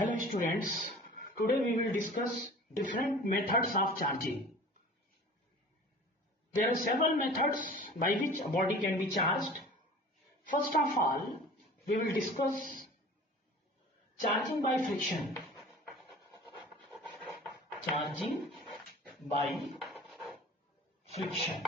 Hello students, today we will discuss different methods of charging. There are several methods by which a body can be charged. First of all, we will discuss charging by friction. Charging by friction.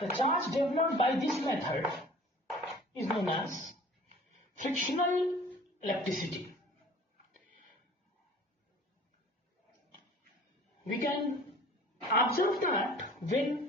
The charge developed by this method is known as frictional electricity. We can observe that when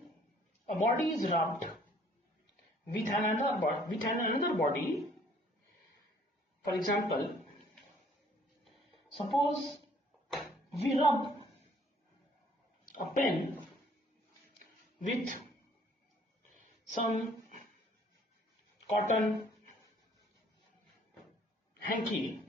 a body is rubbed with another body, for example, suppose we rub a pen with some cotton hanky,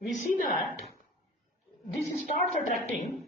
we see that this starts attracting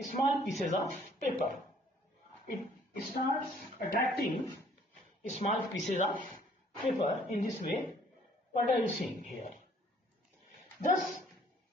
small pieces of paper. It starts attracting small pieces of paper in this way. What are you seeing here? Thus,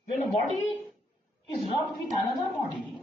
when a body is rubbed with another body,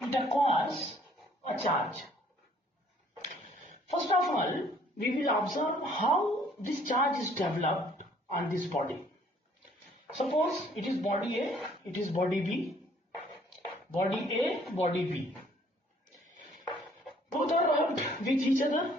it acquires a charge. First of all, we will observe how this charge is developed on this body. Suppose it is body A, it is body B, body A, body B. Both are rubbed with each other.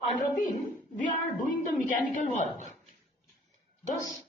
On rubbing, we are doing the mechanical work. Thus,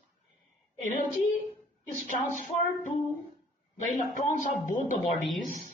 energy is transferred to the electrons of both the bodies,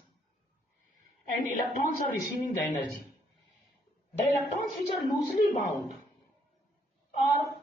and electrons are receiving the energy. The electrons which are loosely bound are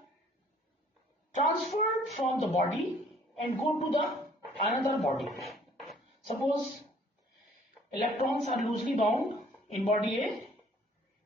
transferred from the body and go to the another body. Suppose electrons are loosely bound in body A,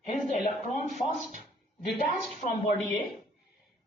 hence the electron first detached from body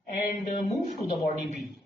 A and moved to the body B.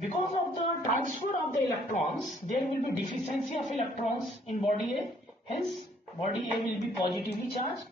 Because of the transfer of the electrons, there will be deficiency of electrons in body A, hence body A will be positively charged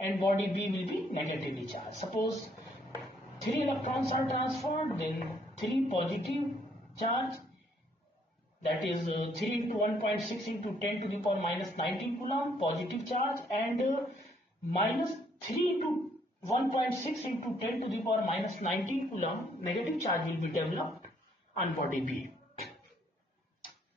and body B will be negatively charged. Suppose 3 electrons are transferred, then 3 positive charge, that is 3 into 1.6 into 10 to the power minus 19 coulomb positive charge, and minus 3 into 1.6 into 10 to the power minus 19 coulomb negative charge will be developed on body B.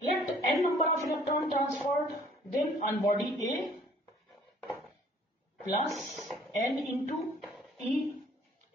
Let n number of electrons transferred, then on body A plus n into E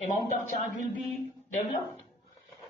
amount of charge will be developed,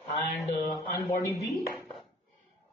and on body B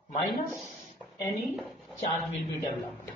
minus Ne charge will be developed.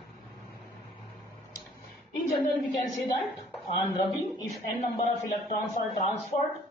In general, we can say that on rubbing, if n number of electrons are transferred,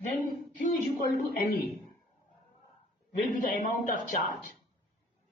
then Q is equal to Ne will be the amount of charge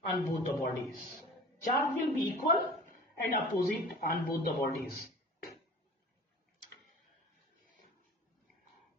on both the bodies. Charge will be equal and opposite on both the bodies.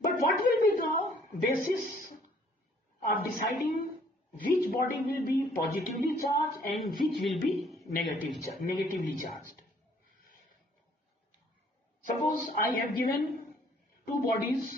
But what will be the basis of deciding which body will be positively charged and which will be negatively charged? Suppose I have given two bodies,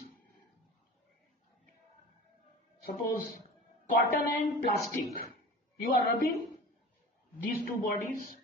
suppose cotton and plastic. You are rubbing these two bodies.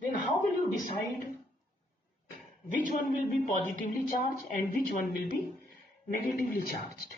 Then how will you decide which one will be positively charged and which one will be negatively charged?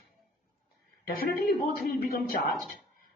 Definitely both will become charged,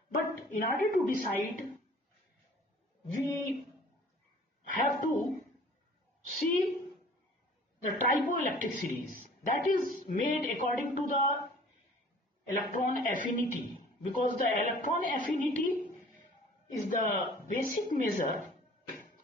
but in order to decide, we have to see the triboelectric series, that is made according to the electron affinity, because the electron affinity is the basic measure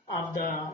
of the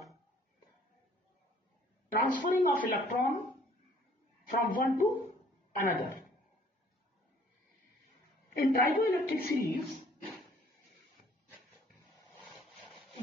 transferring of electron from one to another. In triboelectric series,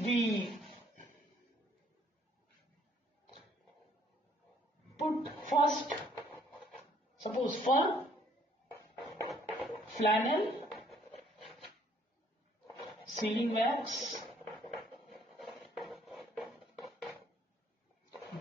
we put first, suppose fur, flannel, sealing wax,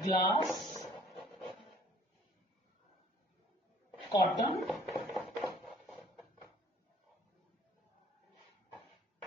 glass, cotton,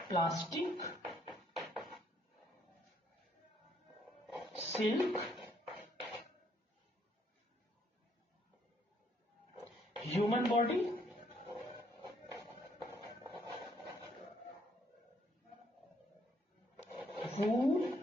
plastic, silk, human body, wool,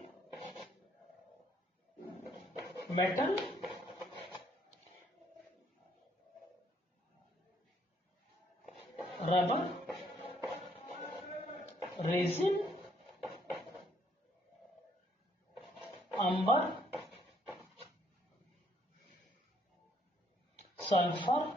metal, rubber, resin, amber, sulfur,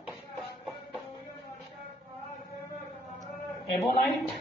ebonite,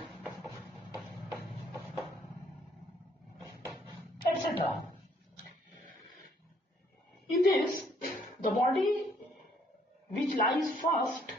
etc. In this, the body which lies first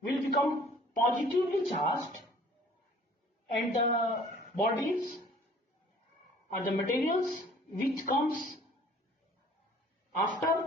will become positively charged, and the bodies or the materials which comes after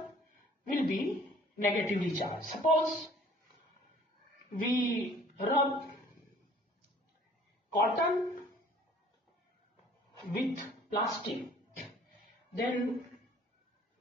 will be negatively charged. Suppose we rub cotton with plastic, then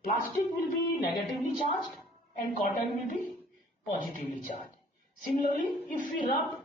plastic will be negatively charged and cotton will be positively charged. Similarly, if we rub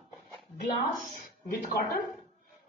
glass with cotton,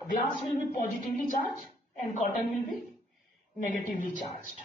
glass will be positively charged and cotton will be negatively charged.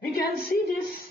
We can see this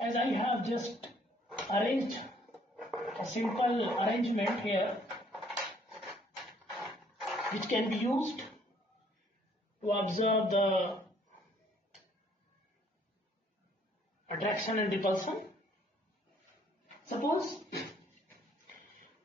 as I have just arranged a simple arrangement here which can be used to observe the attraction and repulsion. Suppose,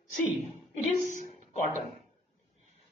see, it is cotton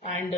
and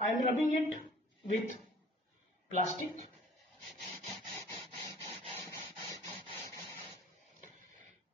I am rubbing it with plastic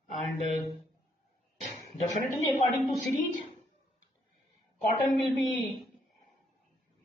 and definitely according to series, cotton will be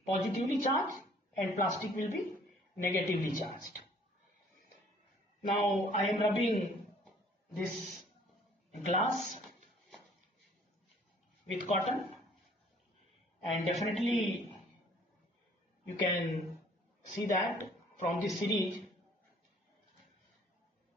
positively charged and plastic will be negatively charged. Now I am rubbing this glass with cotton and definitely you can see that from this series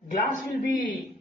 glass will be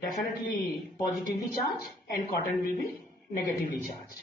definitely positively charged and cotton will be negatively charged,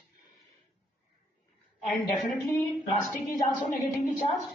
and definitely plastic is also negatively charged.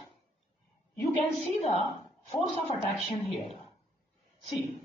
You can see the force of attraction here. See,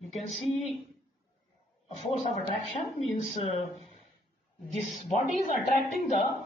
you can see a force of attraction means this body is attracting the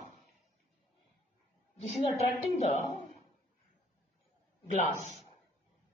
glass,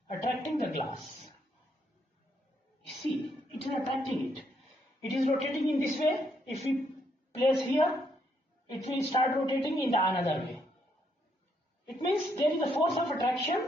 attracting the glass. See, it is attracting it. It is rotating in this way. If we place here, it will start rotating in the another way. It means there is a force of attraction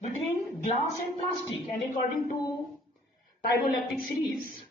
between glass and plastic, and according to triboelectric series,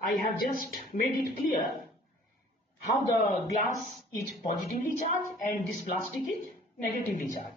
I have just made it clear how the glass is positively charged and this plastic is negatively charged.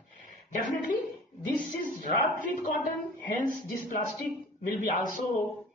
Definitely this is rubbed with cotton, hence this plastic will be also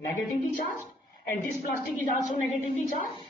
negatively charged and this plastic is also negatively charged,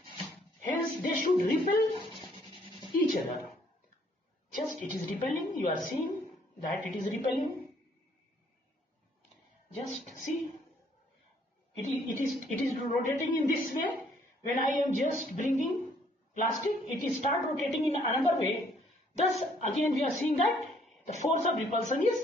hence they should repel each other. Just it is repelling, you are seeing that it is repelling. Just see, it is rotating in this way. When I am just bringing plastic, it is start rotating in another way. Thus again we are seeing that the force of repulsion is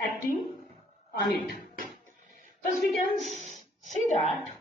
acting on it. Thus we can see that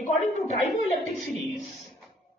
according to triboelectric series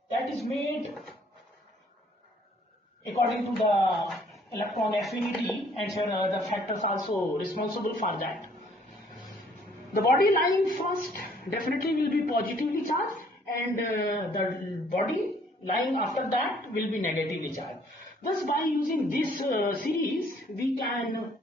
that is made according to the electron affinity and several other factors also responsible for that. The body lying first definitely will be positively charged and the body lying after that will be negatively charged. Thus by using this series we can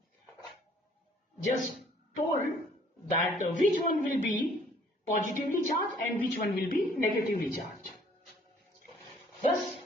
just told that which one will be positively charged and which one will be negatively charged. Thus,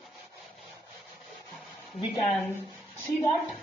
we can see that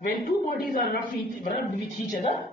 when two bodies are rubbed with each other,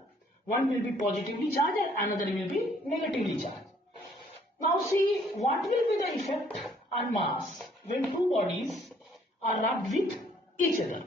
one will be positively charged and another will be negatively charged. Now see what will be the effect on mass when two bodies are rubbed with each other.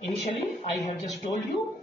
Initially, I have just told you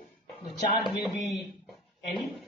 the charge will be any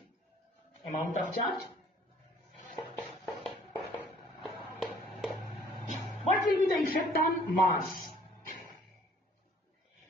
amount of charge. What will be the effect on mass?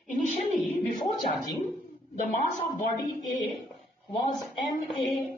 Initially, before charging, the mass of body A was Ma,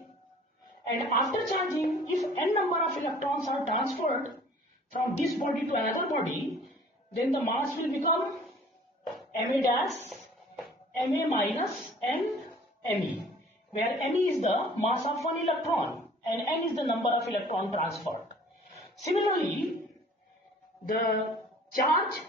and after charging, if n number of electrons are transferred from this body to another body, then the mass will become Ma dash, Ma minus, and Me, where Me is the mass of one electron and n is the number of electron transferred. Similarly, the charge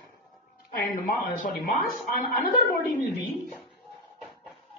and mass on another body will be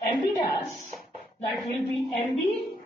Mb dash, that will be Mb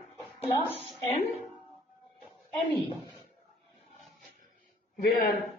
plus Me, where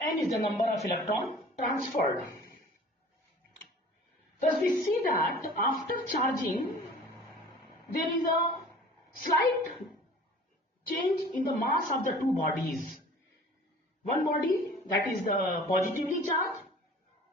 n is the number of electron transferred. Thus we see that after charging there is a slight change in the mass of the two bodies. One body, that is the positively charged,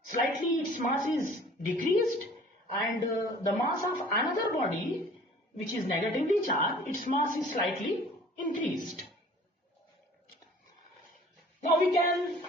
slightly its mass is decreased, and the mass of another body which is negatively charged, its mass is slightly increased. Now we can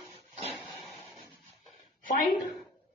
find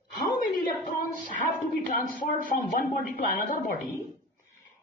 how many electrons have to be transferred from one body to another body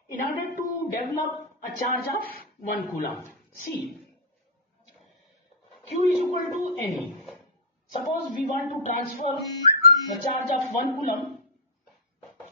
in order to develop a charge of 1 coulomb. See, Q is equal to Ne. Suppose we want to transfer the charge of 1 coulomb,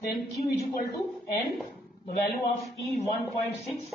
then Q is equal to N, the value of E 1.6,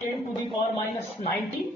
10 to the power minus 90.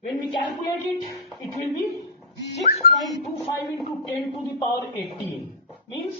When we calculate it, it will be 6.25 into 10 to the power 18. Means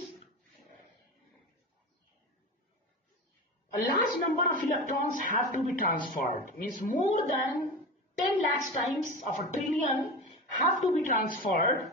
a large number of electrons have to be transferred. Means more than 10 lakhs times of a trillion have to be transferred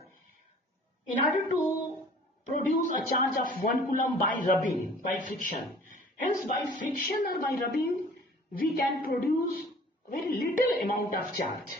in order to produce a charge of 1 coulomb by rubbing, by friction. Hence, by friction or by rubbing, we can produce very little amount of charge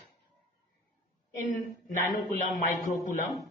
in nanocoulomb, microcoulomb.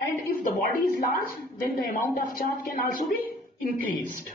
And if the body is large, then the amount of charge can also be increased.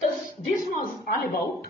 Thus, this was all about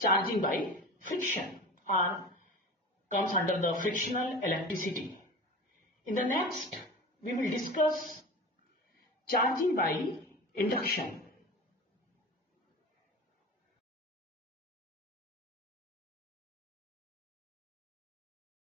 charging by friction, or comes under the frictional electricity. In the next, we will discuss charging by induction.